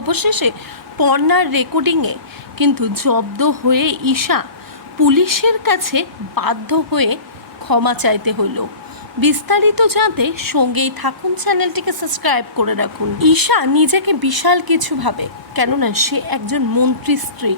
অবশেষে পর্নার রেকর্ডিংয়ে কিন্তু জব্দ হয়ে ঈশা পুলিশের কাছে বাধ্য হয়ে ক্ষমা চাইতে হলো। বিস্তারিত জানতে সঙ্গেই থাকুন, চ্যানেলটিকে সাবস্ক্রাইব করে রাখুন। ঈশা নিজেকে বিশাল কিছু ভাবে, কেননা সে একজন মন্ত্রী স্ত্রী,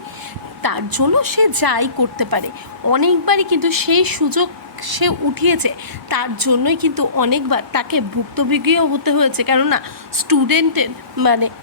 তার জন্য সে যাই করতে পারে। অনেকবারই কিন্তু সেই সুযোগ সে উঠিয়েছে, তার জন্যই কিন্তু অনেকবার তাকে ভুক্তভোগীও হতে হয়েছে। কেননা স্টুডেন্টের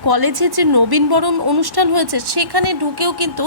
কলেজে যে নবীনবরণ অনুষ্ঠান হয়েছে সেখানে ঢুকেও কিন্তু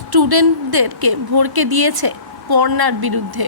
স্টুডেন্টদেরকে ভড়কে দিয়েছে পর্নার বিরুদ্ধে।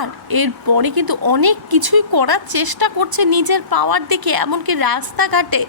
আর এরপরে কিন্তু অনেক কিছুই করার চেষ্টা করছে নিজের পাওয়ার দেখে, এমনকি রাস্তাঘাটে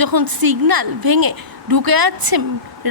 যখন সিগন্যাল ভেঙে ঢুকে যাচ্ছে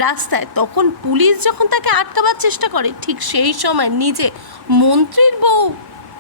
রাস্তায়, তখন পুলিশ যখন তাকে আটকাবার চেষ্টা করে, ঠিক সেই সময় নিজে মন্ত্রীর বউ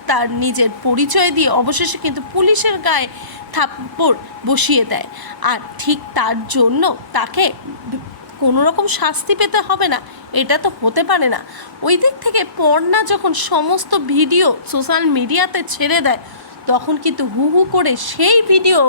তার নিজের পরিচয় দিয়ে অবশেষে কিন্তু পুলিশের গায়ে থাপ্পড় বসিয়ে দেয়। আর ঠিক তার জন্য তাকে কোনো রকম শাস্তি পেতে হবে না, এটা তো হতে পারে না। ওই দিক থেকে পর্ণা যখন সমস্ত ভিডিও সোশ্যাল মিডিয়াতে ছেড়ে দেয়, তখন কিন্তু হু হু করে সেই ভিডিও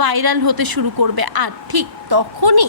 ভাইরাল হতে শুরু করবে। আর ঠিক তখনই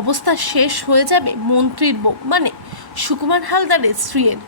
অবস্থা শেষ হয়ে যাবে মন্ত্রীর বউ সুকুমার হালদারের স্ত্রীর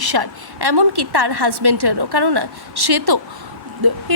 ঈশার, এমনকি তার হাজব্যান্ডেরও। কারণ সে তো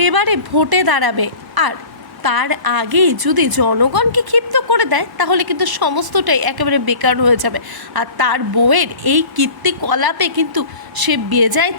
এবারে ভোটে দাঁড়াবে, আর তার আগেই যদি জনগণকে ক্ষিপ্ত করে দেয় তাহলে কিন্তু সমস্তটাই একেবারে বেকার হয়ে যাবে। আর তার বউয়ের এই কীর্তিকলাপে কিন্তু সে বেজায়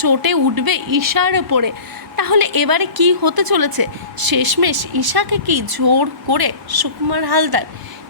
চটে উঠবে ঈশার ওপরে। তাহলে এবারে কি হতে চলেছে? শেষমেশ ঈশাকে কি জোর করে সুকুমার হালদার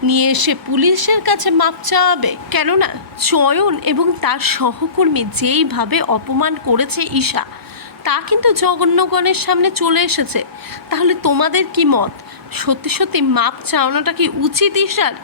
নিয়ে এসে পুলিশের কাছে মাপ চাওয়াবে? কেননা চয়ন এবং তার সহকর্মী যেইভাবে অপমান করেছে ঈশা, তা কিন্তু জগন্যগণের সামনে চলে এসেছে। তাহলে তোমাদের কি মত? সত্যি সত্যি মাপ চাওয়ানোটা কি উচিত ঈশার?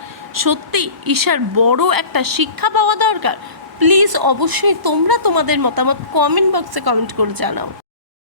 সত্যি ঈশার বড় একটা শিক্ষা পাওয়া দরকার। প্লিজ অবশ্যই তোমরা তোমাদের মতামত কমেন্ট বক্সে কমেন্ট করে জানাও।